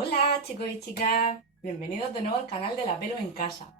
Hola chicos y chicas, bienvenidos de nuevo al canal de La Pelo en Casa.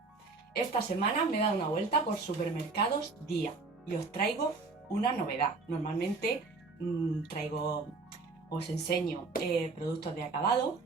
Esta semana me he dado una vuelta por Supermercados Día y os traigo una novedad. Normalmente os enseño productos de acabado,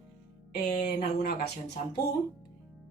en alguna ocasión champú,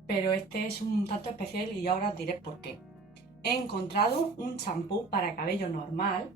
pero este es un tanto especial y ahora os diré por qué. He encontrado un champú para cabello normal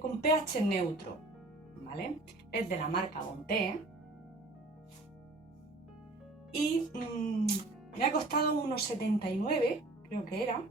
con pH neutro, ¿vale? Es de la marca Bonté. Y me ha costado unos 79, creo que era.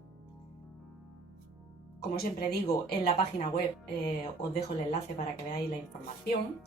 Como siempre digo, en la página web os dejo el enlace para que veáis la información.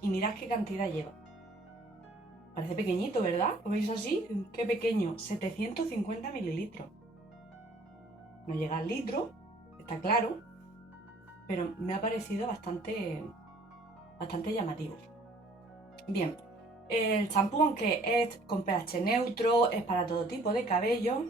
Y mirad qué cantidad lleva. Parece pequeñito, ¿verdad? ¿Lo veis así? Qué pequeño, 750 mililitros. No llega al litro, está claro, pero me ha parecido bastante llamativo. Bien, el champú, aunque es con pH neutro, es para todo tipo de cabello.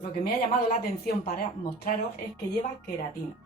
Lo que me ha llamado la atención para mostraros es que lleva queratina,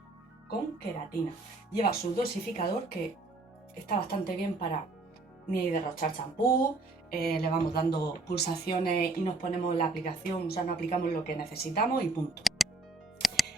con queratina. Lleva su dosificador, que está bastante bien para ni derrochar champú, le vamos dando pulsaciones y nos ponemos la aplicación, o sea, nos aplicamos lo que necesitamos y punto.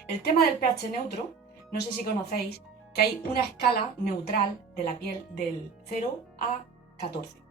El tema del pH neutro, no sé si conocéis que hay una escala neutral de la piel del 0 a 14.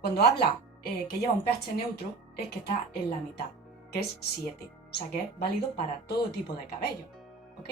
Cuando habla que lleva un pH neutro, es que está en la mitad, que es 7. O sea que es válido para todo tipo de cabello. ¿Ok?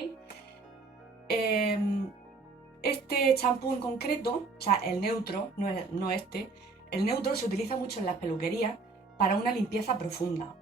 Este champú en concreto, o sea, el neutro, no este, el neutro se utiliza mucho en las peluquerías para una limpieza profunda.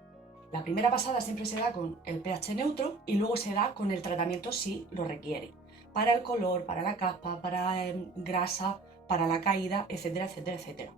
La primera pasada siempre se da con el pH neutro y luego se da con el tratamiento si lo requiere. Para el color, para la caspa, para grasa, para la caída, etcétera, etcétera, etcétera.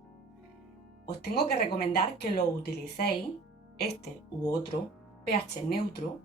Os tengo que recomendar que lo utilicéis, este u otro, pH neutro,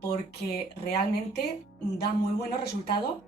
porque realmente da muy buenos resultados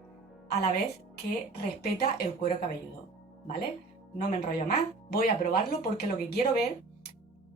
a la vez que respeta el cuero cabelludo, ¿vale? No me enrollo más, voy a probarlo porque lo que quiero ver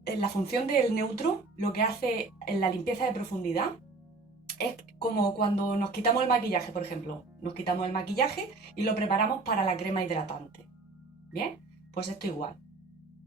es la función del neutro, lo que hace en la limpieza de profundidad. Es como cuando nos quitamos el maquillaje, por ejemplo. Nos quitamos el maquillaje y lo preparamos para la crema hidratante. ¿Bien? Pues esto igual.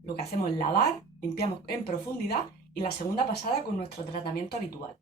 Lo que hacemos es lavar, limpiamos en profundidad y la segunda pasada con nuestro tratamiento habitual.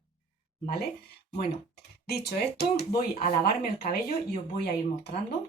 ¿Vale? Bueno, dicho esto, voy a lavarme el cabello y os voy a ir mostrando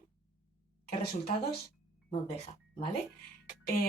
qué resultados nos deja, ¿vale?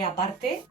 Aparte,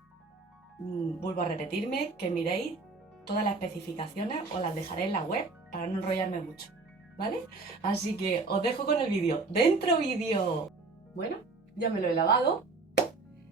vuelvo a repetirme que miréis todas las especificaciones, os las dejaré en la web para no enrollarme mucho, ¿vale? Así que os dejo con el vídeo. ¡Dentro vídeo! Bueno, ya me lo he lavado,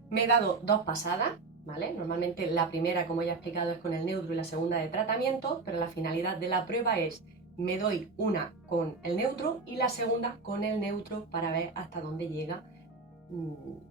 me he dado dos pasadas, ¿vale? Normalmente la primera, como ya he explicado, es con el neutro y la segunda de tratamiento, pero la finalidad de la prueba es me doy una con el neutro y la segunda con el neutro para ver hasta dónde llega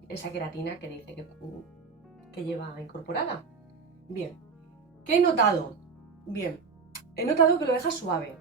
esa queratina que dice que lleva incorporada. Bien, ¿qué he notado? Bien, he notado que lo deja suave.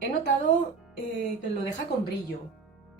He notado que lo deja con brillo,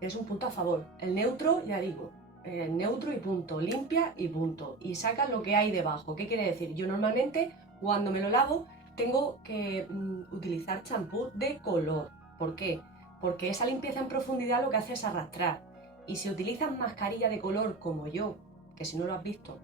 que es un punto a favor. El neutro, ya digo, neutro y punto, limpia y punto. Y saca lo que hay debajo. ¿Qué quiere decir? Yo normalmente cuando me lo lavo tengo que utilizar champú de color. ¿Por qué? Porque esa limpieza en profundidad lo que hace es arrastrar. Y si utilizas mascarilla de color como yo, que si no lo has visto,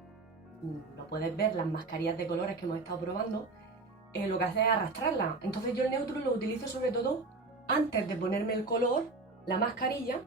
lo puedes ver, las mascarillas de colores que hemos estado probando, lo que hace es arrastrarla. Entonces yo el neutro lo utilizo sobre todo antes de ponerme el color, la mascarilla,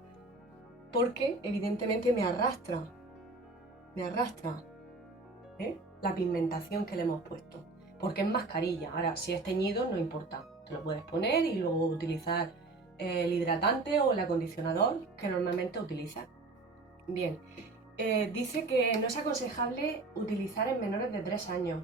porque evidentemente me arrastra la pigmentación que le hemos puesto, porque es mascarilla. Ahora, si es teñido, no importa, te lo puedes poner y luego utilizar el hidratante o el acondicionador que normalmente utilizas. Bien, dice que no es aconsejable utilizar en menores de 3 años,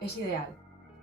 es ideal.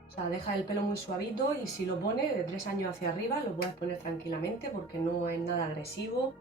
O sea, deja el pelo muy suavito y si lo pones de 3 años hacia arriba lo puedes poner tranquilamente porque no es nada agresivo.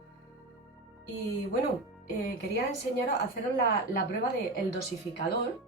Y bueno, quería enseñaros a haceros la prueba del dosificador.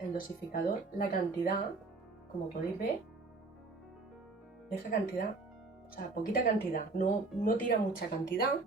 El dosificador, la cantidad, como podéis ver, deja cantidad, o sea, poquita cantidad, no tira mucha cantidad.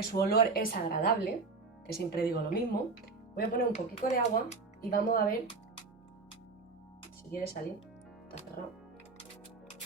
Su olor es agradable, que siempre digo lo mismo. Voy a poner un poquito de agua y vamos a ver si quiere salir. Está cerrado.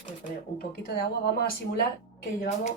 Voy a poner un poquito de agua, vamos a simular que llevamos,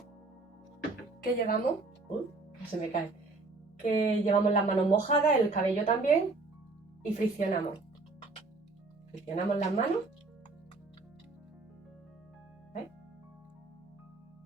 se me cae, que llevamos las manos mojadas, el cabello también, y friccionamos. Friccionamos las manos. ¿Ves?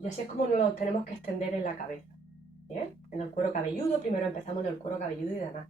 Y así es como nos lo tenemos que extender en la cabeza. ¿Bien? En el cuero cabelludo, primero empezamos en el cuero cabelludo y demás.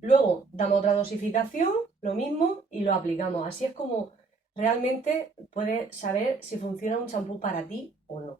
Luego damos otra dosificación, lo mismo, y lo aplicamos. Así es como realmente puedes saber si funciona un champú para ti o no.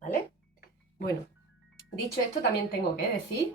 ¿Vale? Bueno, dicho esto, también tengo que decir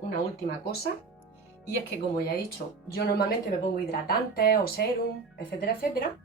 una última cosa. Y es que, como ya he dicho, yo normalmente me pongo hidratantes o serum, etcétera, etcétera.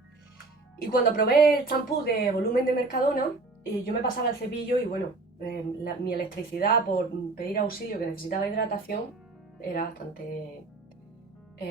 Y cuando probé el champú de volumen de Mercadona, yo me pasaba el cepillo y bueno, mi electricidad por pedir auxilio que necesitaba hidratación era bastante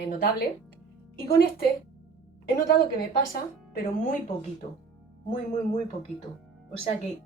notable. Y con este he notado que me pasa, pero muy poquito. Muy, muy, muy poquito. O sea que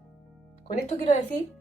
con esto quiero decir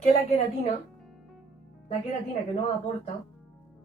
que la queratina que nos aporta,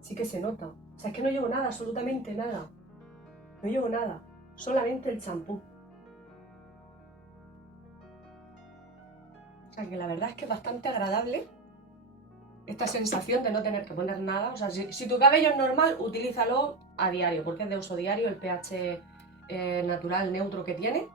sí que se nota. O sea, es que no llevo nada, absolutamente nada. No llevo nada, solamente el champú. O sea, que la verdad es que es bastante agradable esta sensación de no tener que poner nada. O sea, si tu cabello es normal, utilízalo a diario, porque es de uso diario, el pH natural neutro que tiene,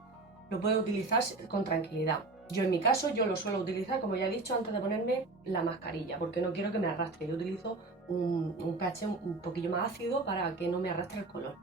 lo puedes utilizar con tranquilidad. Yo en mi caso, yo lo suelo utilizar, como ya he dicho, antes de ponerme la mascarilla, porque no quiero que me arrastre. Yo utilizo un pH un poquillo más ácido para que no me arrastre el color.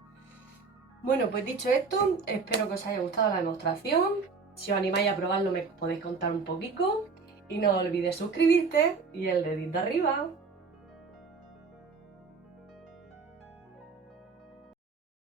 Bueno, pues dicho esto, espero que os haya gustado la demostración. Si os animáis a probarlo me podéis contar un poquito. Y no olvides suscribirte y el dedito arriba.